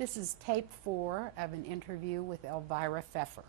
This is tape 4 of an interview with Elvira Pfeffer.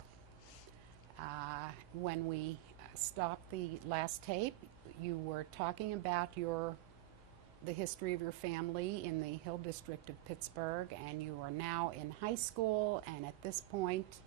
When we stopped the last tape, you were talking about the history of your family in the Hill District of Pittsburgh, and you are now in high school, and at this point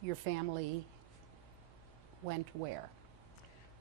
your family went where?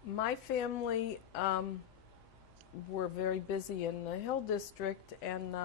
My family were very busy in the Hill District, and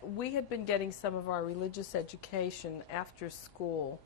we had been getting some of our religious education after school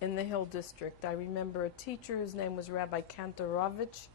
in the Hill District. I remember a teacher, his name was Rabbi Kantorovich,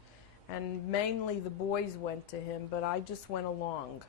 and mainly the boys went to him, but I just went along.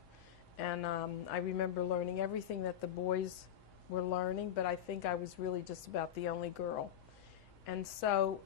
And I remember learning everything that the boys were learning, but I think I was really just about the only girl. And so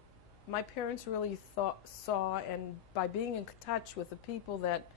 my parents really saw, and by being in touch with the people that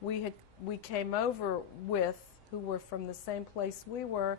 we came over with, who were from the same place we were,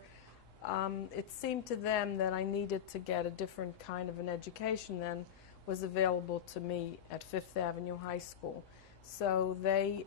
it seemed to them that I needed to get a different kind of an education than was available to me at Fifth Avenue High School. So there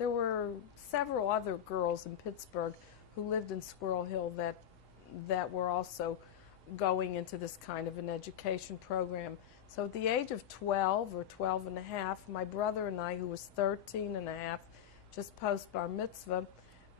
were several other girls in Pittsburgh who lived in Squirrel Hill that were also going into this kind of an education program. So at the age of 12 or 12 and a half, my brother and I, who was 13 and a half, just post bar mitzvah,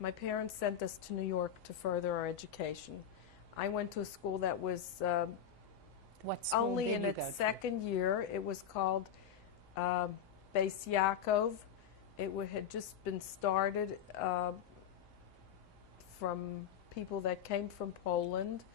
my parents sent us to New York to further our education. I went to a school that was What school only did in you its go to? second year. It was called Beis Yaakov. It had just been started from people that came from Poland,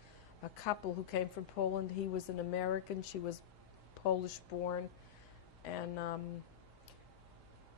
a couple who came from Poland. He was an American, she was Polish born,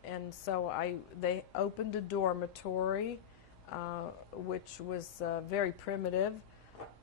and so they opened a dormitory, which was very primitive.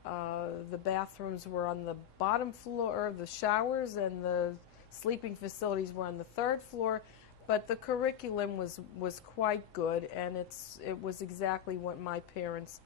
The bathrooms were on the bottom floor, the showers and the sleeping facilities were on the third floor, but the curriculum was quite good, and it was exactly what my parents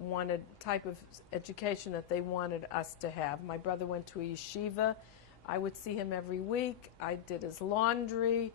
wanted, type of education that they wanted us to have. My brother went to a yeshiva. I would see him every week. I did his laundry,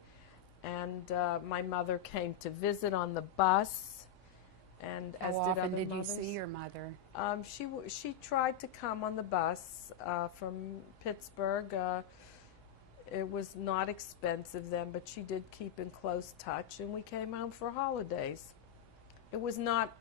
and my mother came to visit on the bus, and How as often did other did mothers. you see your mother? She tried to come on the bus from Pittsburgh. It was not expensive then, but she did keep in close touch, and we came home for holidays. It was not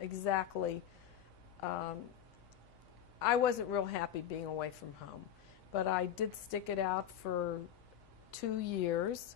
exactly, I wasn't real happy being away from home, but I did stick it out for 2 years,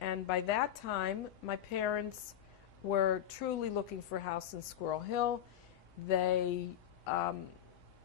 and by that time my parents were truly looking for a house in Squirrel Hill. They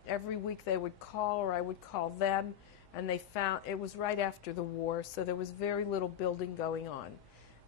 every week they would call, or I would call them, and they found it was right after the war, so there was very little building going on,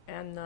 and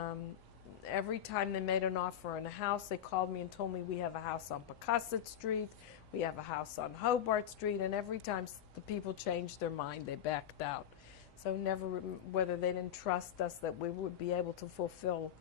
every time they made an offer on a house, they called me and told me, we have a house on Pecosset Street, we have a house on Hobart Street, and every time the people changed their mind, they backed out. So never, whether they didn't trust us that we would be able to fulfill,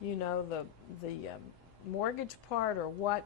you know, the mortgage part or what,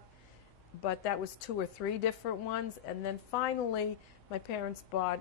but that was 2 or 3 different ones. And then finally, my parents bought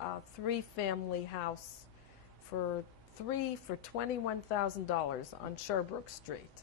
a 3-family house for $21,000 on Sherbrooke Street.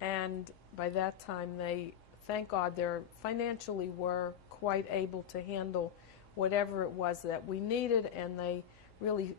And by that time, they, thank God, they financially were quite able to handle whatever it was that we needed, and they really,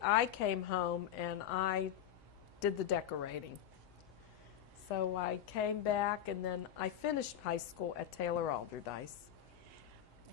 I came home and I did the decorating. So I came back, and then I finished high school at Taylor Alderdice.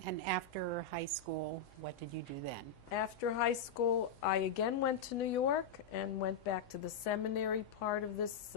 And after high school, what did you do then? After high school, I again went to New York and went back to the seminary part of this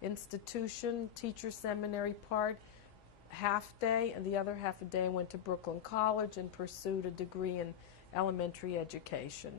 institution, teacher seminary part, half day, and the other half a day I went to Brooklyn College and pursued a degree in elementary education.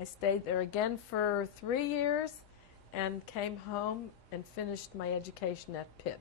I stayed there again for 3 years and came home and finished my education at Pitt.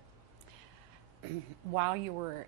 While you were,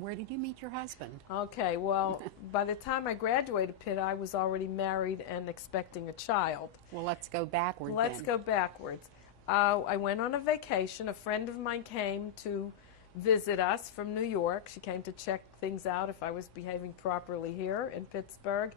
where did you meet your husband? Okay, well, by the time I graduated Pitt, I was already married and expecting a child. Well, let's go backwards. Let's go backwards. I went on a vacation. A friend of mine came to visit us from New York. She came to check things out if I was behaving properly here in Pittsburgh.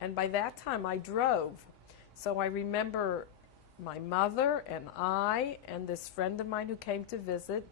And by that time, I drove. So I remember my mother and I and this friend of mine who came to visit,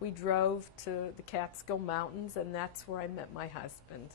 we drove to the Catskill Mountains, and that's where I met my husband.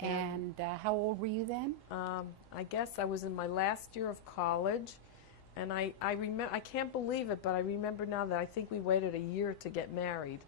And how old were you then? I guess I was in my last year of college, and I can't believe it, but I remember now that I think we waited a year to get married.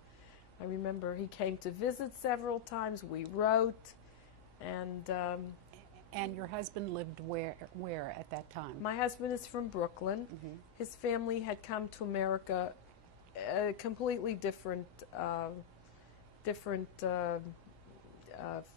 I remember he came to visit several times. We wrote, and your husband lived where at that time? my husband is from Brooklyn. His family had come to America, completely different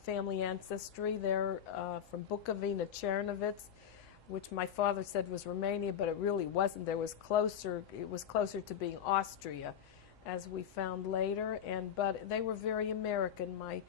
family ancestry. They're from Bukovina, Chernovitz, which my father said was Romania, but it really wasn't. It was closer to being Austria, as we found later. But they were very American. My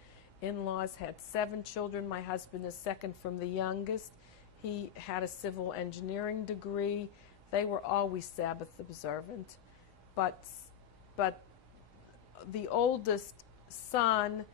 in-laws had 7 children. My husband is second from the youngest. He had a civil engineering degree. They were always Sabbath observant. But the oldest son,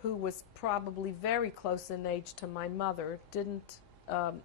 who was probably very close in age to my mother, didn't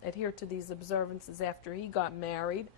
adhere to these observances after he got married,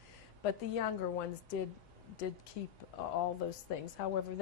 but the younger ones did keep all those things. However,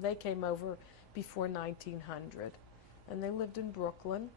they came over before 1900, and they lived in Brooklyn.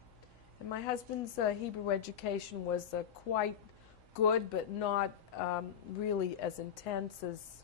And my husband's Hebrew education was quite good, but not really as intense as,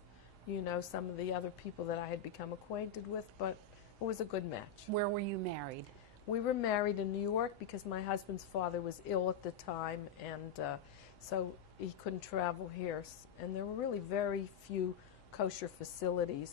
some of the other people that I had become acquainted with, but it was a good match. Where were you married? We were married in New York because my husband's father was ill at the time, and so he couldn't travel here. And there were really very few kosher facilities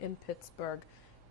in Pittsburgh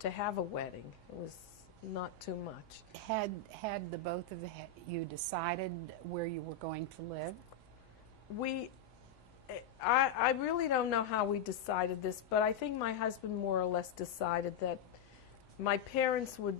to have a wedding. It was not too much. Had the both of you decided where you were going to live? I really don't know how we decided this, but I think my husband more or less decided that my parents would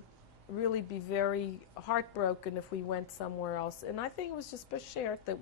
really be very heartbroken if we went somewhere else. And I think it was just beshert that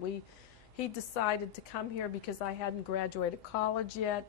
he decided to come here because I hadn't graduated college yet,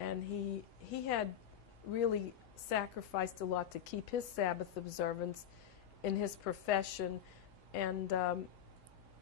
and he had really sacrificed a lot to keep his Sabbath observance in his profession. And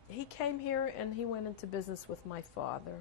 he came here and he went into business with my father.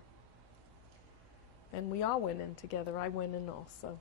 And we all went in together. I went in also.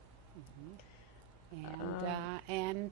And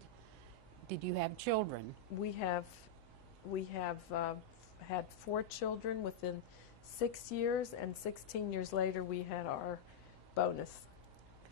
did you have children? We have had 4 children within 6 years, and 16 years later we had our bonus.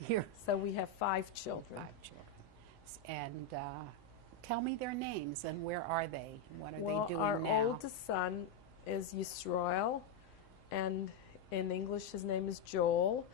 Here. So we have 5 children. 5 children. And tell me their names and where are they? What are they doing our now? Our oldest son is Yisrael, and in English his name is Joel,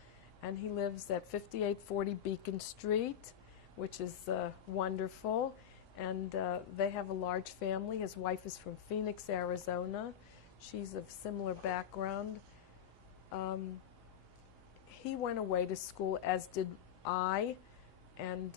and he lives at 5840 Beacon Street, which is wonderful. And they have a large family. His wife is from Phoenix, Arizona. She's of similar background. He went away to school, as did I, and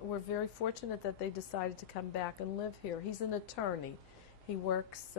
we're very fortunate that they decided to come back and live here. He's an attorney. He works,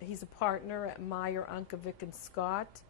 he's a partner at Meyer, Unkovic & Scott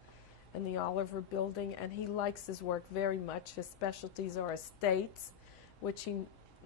in the Oliver Building, and he likes his work very much. His specialties are estates, which he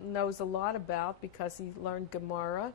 knows a lot about because he learned Gemara,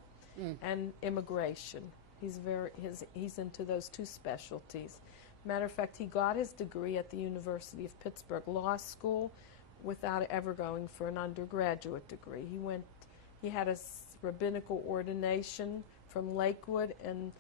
and immigration. He's into those 2 specialties. Matter of fact, he got his degree at the University of Pittsburgh Law School without ever going for an undergraduate degree. He had a rabbinical ordination from Lakewood, and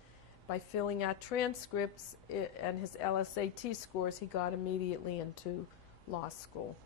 by filling out transcripts and his LSAT scores, he got immediately into law school.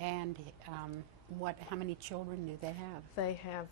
And how many children do they have? They have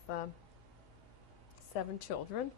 7 children.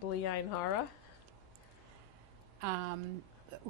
Bli Ayin Hara.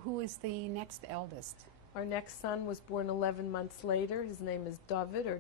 Who is the next eldest? Our next son was born 11 months later. His name is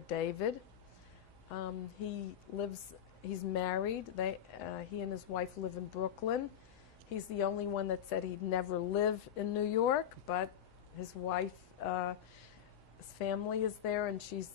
David. He's married. He and his wife live in Brooklyn. He's the only one that said he'd never live in New York, but his wife, his family is there, and she's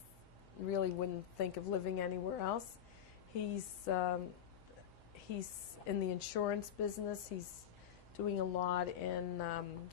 really wouldn't think of living anywhere else. He's in the insurance business. He's doing a lot in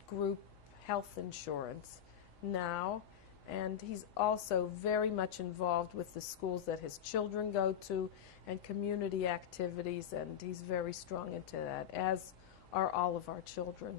group health insurance now, and he's also very much involved with the schools that his children go to and community activities, and he's very strong into that, as are all of our children.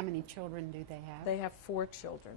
How many children do they have? They have 4 children,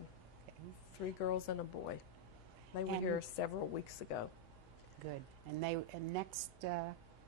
Okay. 3 girls and a boy. They were And- here several weeks ago. Good. And next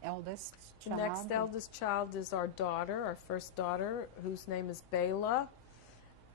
eldest The child? next eldest child is our daughter, our first daughter, whose name is Bela,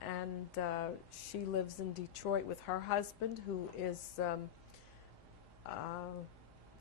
and she lives in Detroit with her husband, who is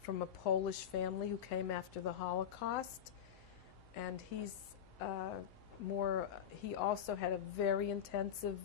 from a Polish family who came after the Holocaust, and he also had a very intensive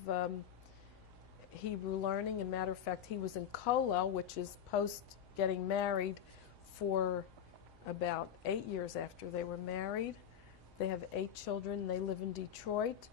Hebrew learning. As a matter of fact, he was in Kollel, which is post getting married, for about 8 years after they were married. They have 8 children. They live in Detroit.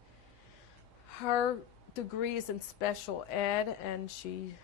Her degree is in special ed, and she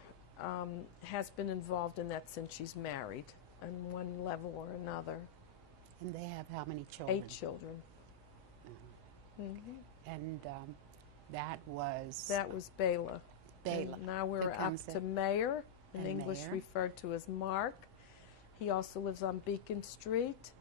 has been involved in that since she's married on one level or another. And they have how many children? 8 children. And that was Bela. Bela. And now we're up Becomes to it. Mayor, in And English Mayor. referred to as Mark. He also lives on Beacon Street.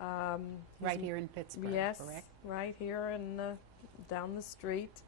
Right here in Pittsburgh, Yes, correct? right here and down the street.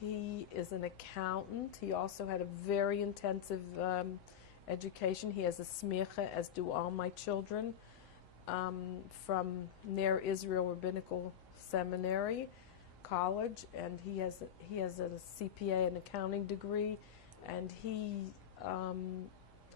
He is an accountant. He also had a very intensive education. He has a smicha, as do all my children, from Ner Israel Rabbinical Seminary College, and he has a CPA, an accounting degree, and he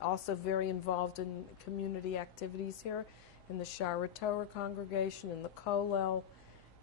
also very involved in community activities here in the Shoah Torah congregation, in the Kollel,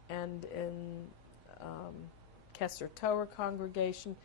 and in Kesser Torah congregation.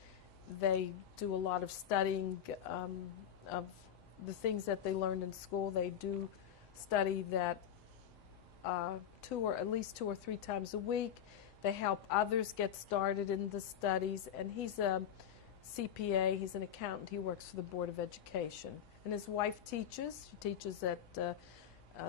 They do a lot of studying of the things that they learned in school. They do study that at least 2 or 3 times a week. They help others get started in the studies, and he's a CPA, he's an accountant, he works for the Board of Education. And his wife teaches. She teaches at the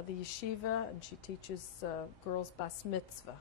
yeshiva, and she teaches girls bas mitzvah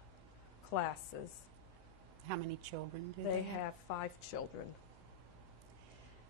classes. How many children do They have 5 children.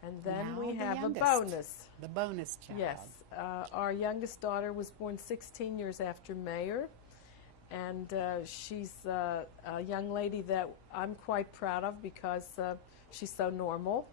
And then Now we the have youngest. a bonus. The bonus child. Yes. Our youngest daughter was born 16 years after Mayor, and she's a young lady that I'm quite proud of because she's so normal.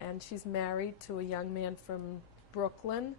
And she's married to a young man from Brooklyn,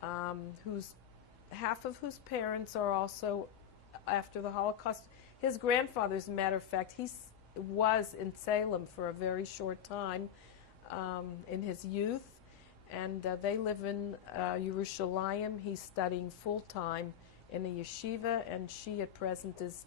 half of whose parents are also after the Holocaust. His grandfather, as a matter of fact, was in Salem for a very short time in his youth, and they live in Yerushalayim. He's studying full-time in a yeshiva, and she at present is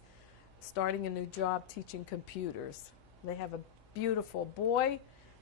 starting a new job teaching computers. They have a beautiful boy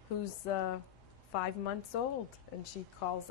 who's 5 months old, and she calls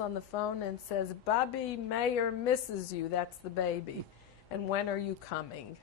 on the phone and says, "Bobby, Mayor misses you." That's the baby. "And when are you coming?"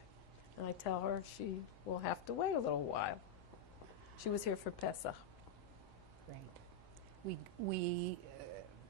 And I tell her she will have to wait a little while. She was here for Pesach. Great. We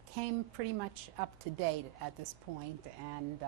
came pretty much up to date at this point, and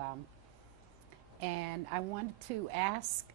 I wanted to ask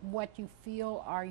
what you feel are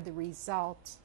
the result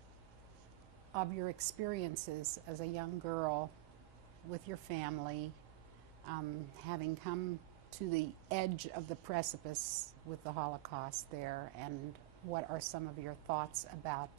of your experiences as a young girl with your family, having come to the edge of the precipice with the Holocaust there, and what are some of your thoughts about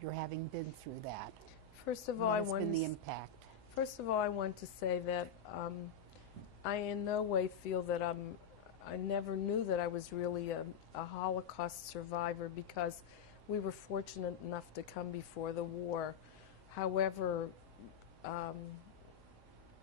your having been through that? First of all, What has been the impact? First of all, I want to say that I in no way feel that I never knew that I was really a Holocaust survivor, because we were fortunate enough to come before the war. However,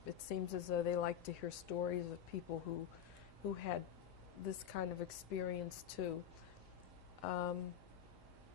it seems as though they like to hear stories of people who had this kind of experience too.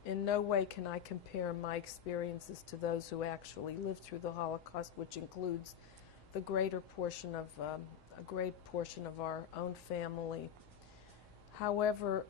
In no way can I compare my experiences to those who actually lived through the Holocaust, which includes the greater portion of a great portion of our own family. However,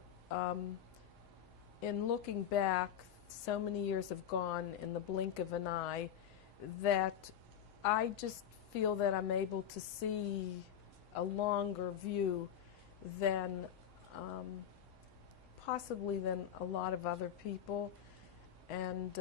in looking back, so many years have gone in the blink of an eye that I just feel that I'm able to see a longer view than possibly than a lot of other people, and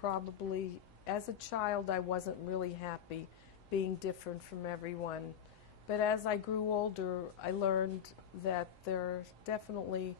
probably as a child, I wasn't really happy being different from everyone. But as I grew older, I learned that there definitely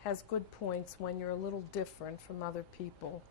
has good points when you're a little different from other people.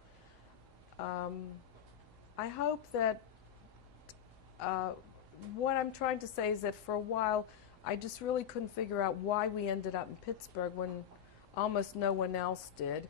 I hope that what I'm trying to say is that for a while, I just really couldn't figure out why we ended up in Pittsburgh when almost no one else did.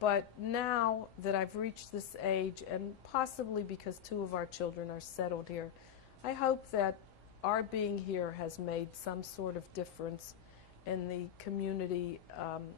But now that I've reached this age, and possibly because 2 of our children are settled here, I hope that our being here has made some sort of difference in the community,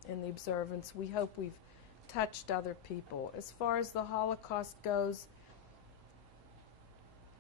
in the observance. We hope we've touched other people. As far as the Holocaust goes,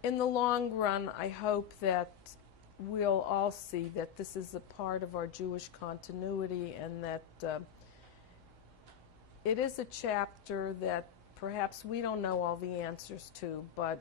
in the long run, I hope that we'll all see that this is a part of our Jewish continuity, and that it is a chapter that perhaps we don't know all the answers to, but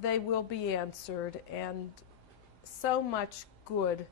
they will be answered, and so much good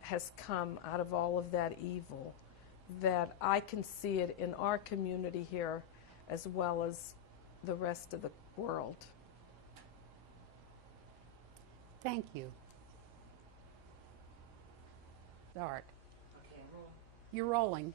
has come out of all of that evil that I can see it in our community here as well as the rest of the world. Thank you. Art. Okay, I'm rolling. You're rolling.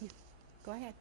Yeah, go ahead.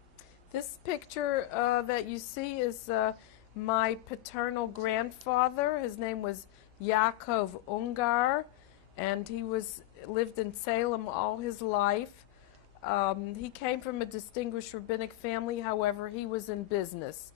This picture that you see is my paternal grandfather. His name was Yaakov Ungar, and he lived in Salem all his life. He came from a distinguished rabbinic family. However, he was in business.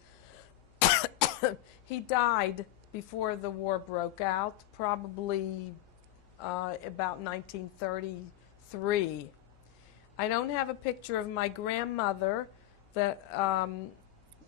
He died before the war broke out, probably about 1933. I don't have a picture of my grandmother,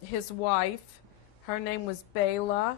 his wife. Her name was Bela,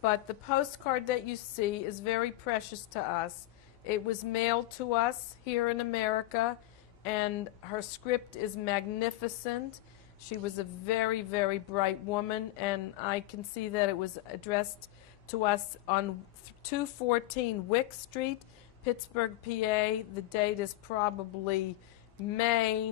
but the postcard that you see is very precious to us. It was mailed to us here in America, and her script is magnificent. She was a very, very bright woman, and I can see that it was addressed to us on 214 Wick Street, Pittsburgh, PA. The date is probably May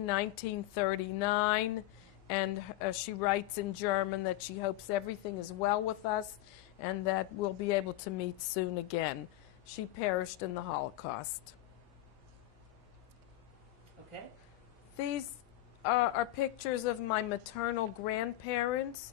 1939, and she writes in German that she hopes everything is well with us and that we'll be able to meet soon again. She perished in the Holocaust. Okay. These are pictures of my maternal grandparents,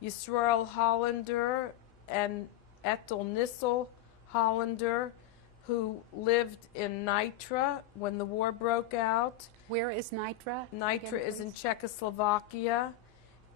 Yisrael Hollander and Ethel Nissel Hollander, who lived in Nitra when the war broke out. Where is Nitra? Nitra is in Czechoslovakia,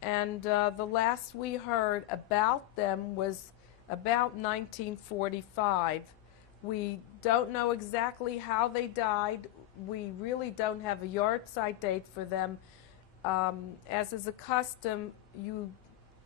and the last we heard about them was about 1945. We don't know exactly how they died. We really don't have a yahrzeit date for them. As is a custom, you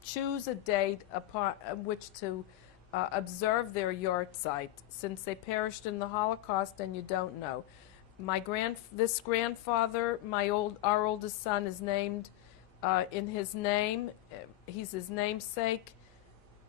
choose a date upon which to observe their yahrzeit, since they perished in the Holocaust and you don't know. This grandfather, our oldest son, is named in his name. He's his namesake,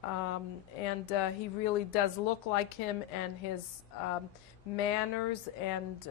and he really does look like him, and his manners and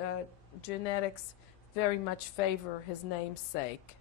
genetics very much favor his namesake.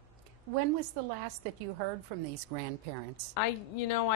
When was the last that you heard from these grandparents? I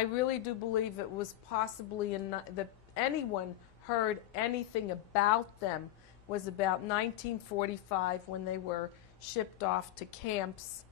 really do believe it was possibly that anyone heard anything about them was about 1945, when they were shipped off to camps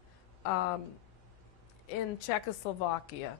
in Czechoslovakia.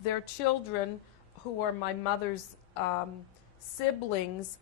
Their children, who are my mother's siblings,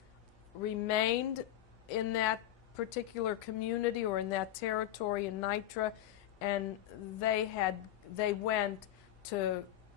remained in that particular community or in that territory in Nitra, and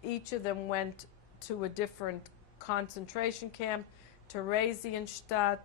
each of them went to a different concentration camp, Theresienstadt,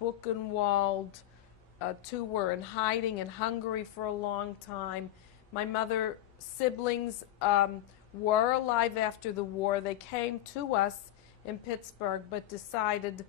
Buchenwald. 2 were in hiding in Hungary for a long time. My mother's siblings were alive after the war. They came to us in Pittsburgh, but decided,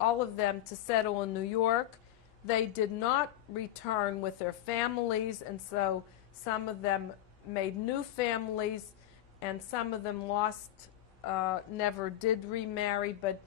all of them, to settle in New York. They did not return with their families, and so some of them made new families, and some of them never did remarry, but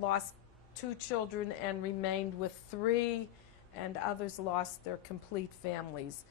lost 2 children and remained with 3, and others lost their complete families.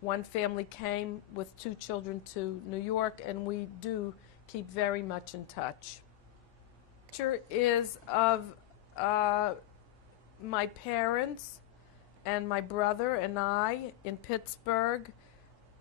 One family came with 2 children to New York, and we do keep very much in touch. Picture is of my parents and my brother and I in Pittsburgh.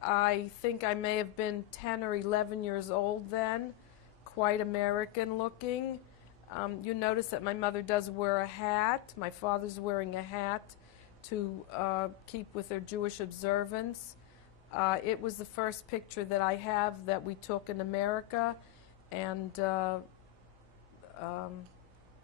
I think I may have been 10 or 11 years old then, quite American looking. You notice that my mother does wear a hat. My father's wearing a hat to keep with their Jewish observance. It was the first picture that I have that we took in America, and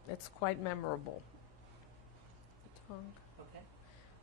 it's quite memorable.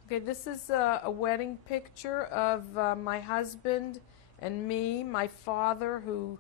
Okay, this is a wedding picture of my husband and me. My father, who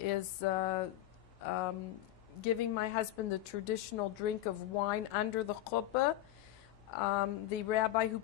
is giving my husband the traditional drink of wine under the chuppah. The rabbi who,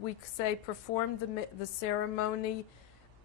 we say, performed the ceremony,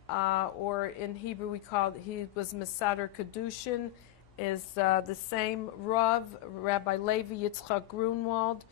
or in Hebrew he was Mesader Kedushin, is the same Rav, Rabbi Levi Yitzchak Grunwald,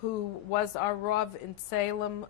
who was our Rav in Salem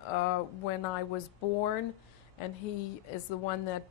when I was born, and he is the one that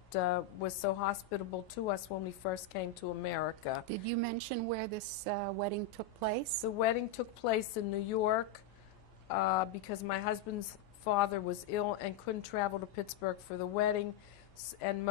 was so hospitable to us when we first came to America. Did you mention where this wedding took place? The wedding took place in New York because my husband's father was ill and couldn't travel to Pittsburgh for the wedding, and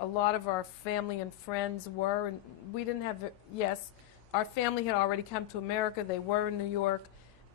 a lot of our family and friends were, and we didn't have, yes, our family had already come to America. They were in New York,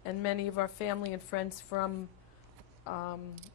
and many of our family and friends from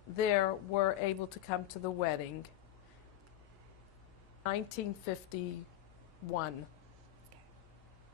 there were able to come to the wedding. 1951.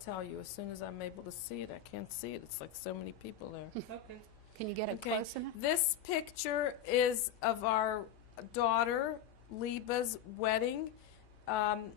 Tell you, as soon as I'm able to see it, I can't see it. It's like so many people there. Okay. Can you get it close enough? This picture is of our daughter, Liba's wedding.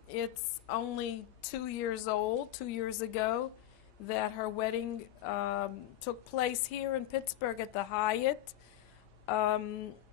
It's only 2 years old, 2 years ago, that her wedding took place here in Pittsburgh at the Hyatt.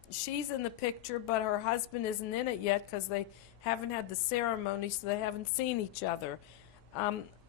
She's in the picture, but her husband isn't in it yet because they haven't had the ceremony, so they haven't seen each other.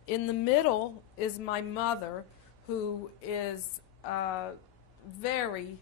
In the middle is my mother, who is very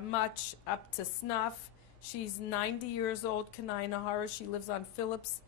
much up to snuff. She's 90 years old, Kanai Nahara. She lives on Phillips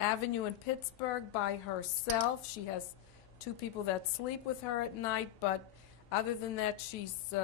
Avenue in Pittsburgh by herself. She has 2 people that sleep with her at night, but other than that, she's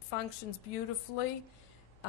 functions beautifully.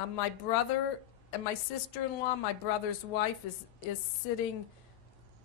My brother and my sister-in-law, my brother's wife, is sitting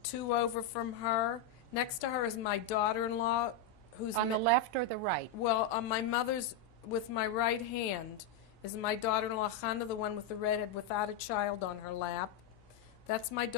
2 over from her. Next to her is my daughter-in-law, who's on the left or the right? Well, on my mother's, with my right hand, is my daughter-in-law Chana, the one with the redhead without a child on her lap. That's my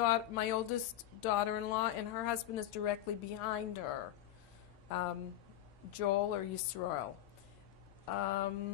oldest daughter-in-law, and her husband is directly behind her, Joel or Yisrael. I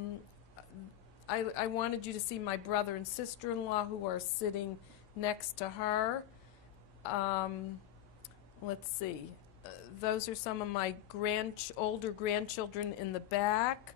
wanted you to see my brother and sister-in-law who are sitting next to her. Let's see. Those are some of my older grandchildren in the back.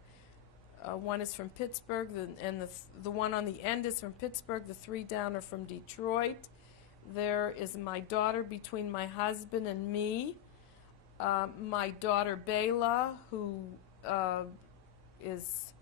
One is from Pittsburgh, and the one on the end is from Pittsburgh. The 3 down are from Detroit. There is my daughter between my husband and me. My daughter Bela, who is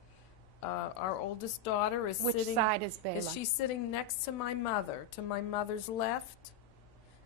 our oldest daughter, is Which sitting. side is Bela? She's sitting next to my mother's left,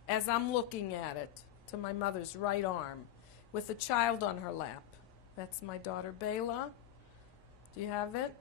as I'm looking at it, to my mother's right arm, with a child on her lap. That's my daughter Bela. Do you have it?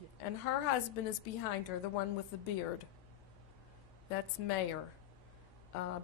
Yeah. And her husband is behind her, the one with the beard. That's Mayor.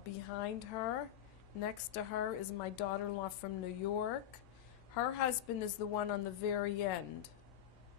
Behind her, next to her, is my daughter-in-law from New York. Her husband is the one on the very end.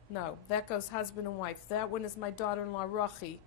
No, that goes husband and wife. That one is my daughter-in-law, Rachi,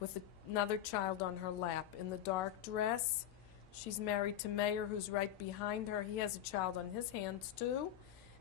with another child on her lap in the dark dress. She's married to Mayor, who's right behind her. He has a child on his hands, too.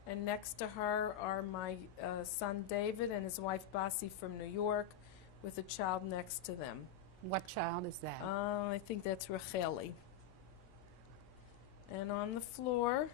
And next to her are my son, David, and his wife, Basi, from New York, with a child next to them. What child is that? I think that's Racheli. And on the floor,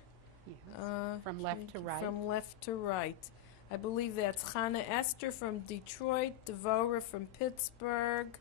Yes. From left to right. From left to right. I believe that's Chana Esther from Detroit, Devora from Pittsburgh.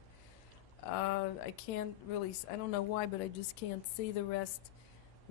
I can't really, I don't know why, but I just can't see the rest.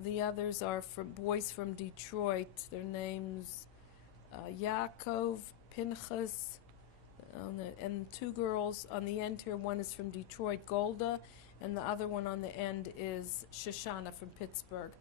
The others are boys from Detroit. Their names Yaakov, Pinchas, and two girls on the end here. One is from Detroit, Golda, and the other one on the end is Shoshana from Pittsburgh.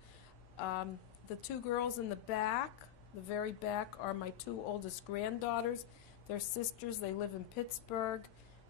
The two girls in the back, the very back, are my two oldest granddaughters. They're sisters. They live in Pittsburgh.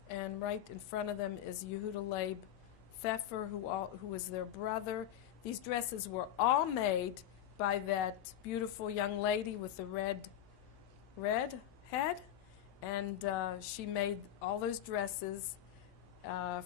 And right in front of them is Yehuda Leib Pfeffer, who is their brother. These dresses were all made by that beautiful young lady with the red head. And she made all those dresses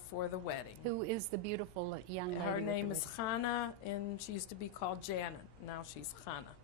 for the wedding. Who is the beautiful young lady? Her name is Chana, and she used to be called Janet. Now she's Chana.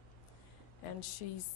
And she's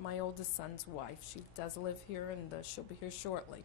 my oldest son's wife. She does live here, and she'll be here shortly.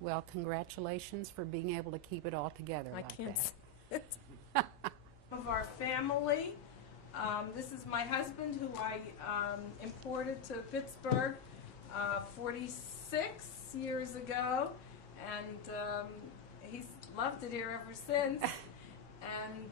Well, congratulations for being able to keep it all together I like can't that. Of our family. This is my husband, who I imported to Pittsburgh 46 years ago, and he's loved it here ever since. And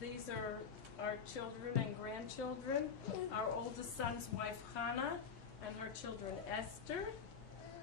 these are our children and grandchildren. Our oldest son's wife, Hannah, and her children, Esther,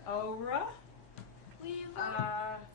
Ora,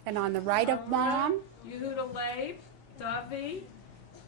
And on the right of Mom, Yehuda Leib, Davi,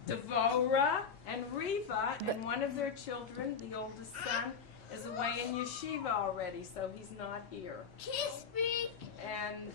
Devora, and Riva, and one of their children, the oldest son, is away in yeshiva already, so he's not here. Kiss me. And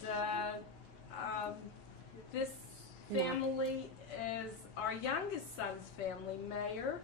this family is our youngest son's family, Mayor,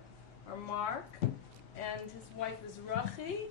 or Mark, and his wife is Rachi,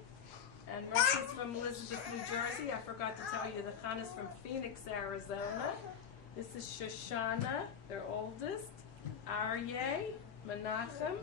and Rachi's from Elizabeth, New Jersey. I forgot to tell you, the Khan is from Phoenix, Arizona. This is Shoshana, their oldest, Aryeh, Menachem,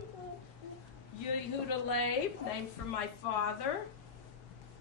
Yehuda Leib, named for my father,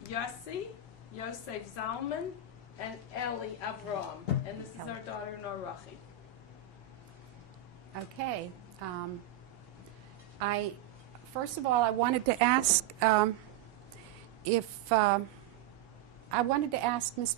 Yossi, Yosef Zalman, and Eli Avram. And this is our daughter-in-law, Rachi. okay. First of all, I wanted to ask Mr.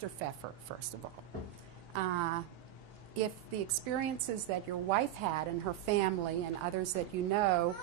Pfeffer, first of all, if the experiences that your wife had and her family and others that you know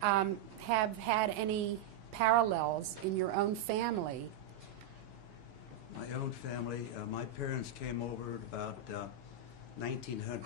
have had any parallels in your own family. My own family, my parents came over at about 1900,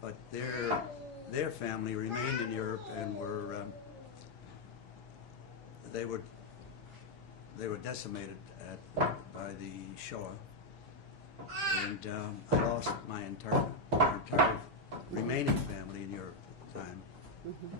but their family remained in Europe and were they were decimated by the Shoah, and I lost my entire remaining family in Europe at the time. Mm-hmm.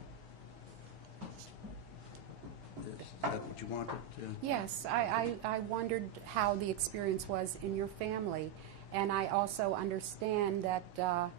Is that what you wanted? Yes, I wondered how the experience was in your family, and I also understand that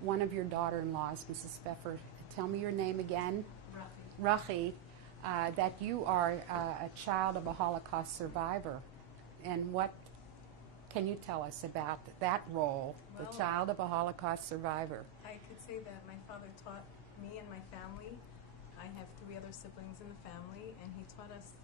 one of your daughter-in-laws, Mrs. Pfeffer, tell me your name again. Rachi, that you are a child of a Holocaust survivor, and what can you tell us about that role, the Well, child of a Holocaust survivor? I could say that my father taught me and my family. I have 3 other siblings in the family, and he taught us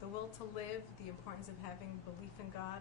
the will to live, the importance of having belief in God,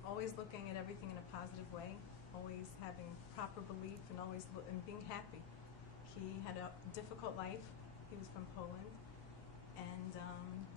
always looking at everything in a positive way, always having proper belief, and always and being happy. He had a difficult life. He was from Poland, and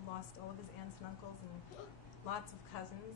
lost all of his aunts and uncles and lots of cousins,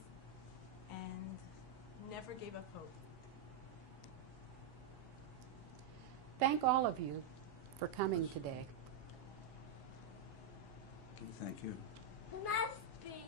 and never gave up hope. Thank all of you for coming today. Thank you. Nasty.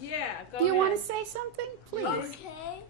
Yeah, go Do you ahead. want to say something, please? Okay.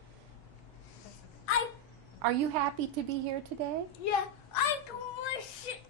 Are you happy to be here today? Yeah, I can wish it.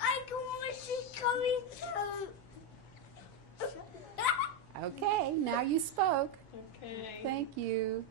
I can wish it coming soon. Okay, now you spoke. Okay. Thank you.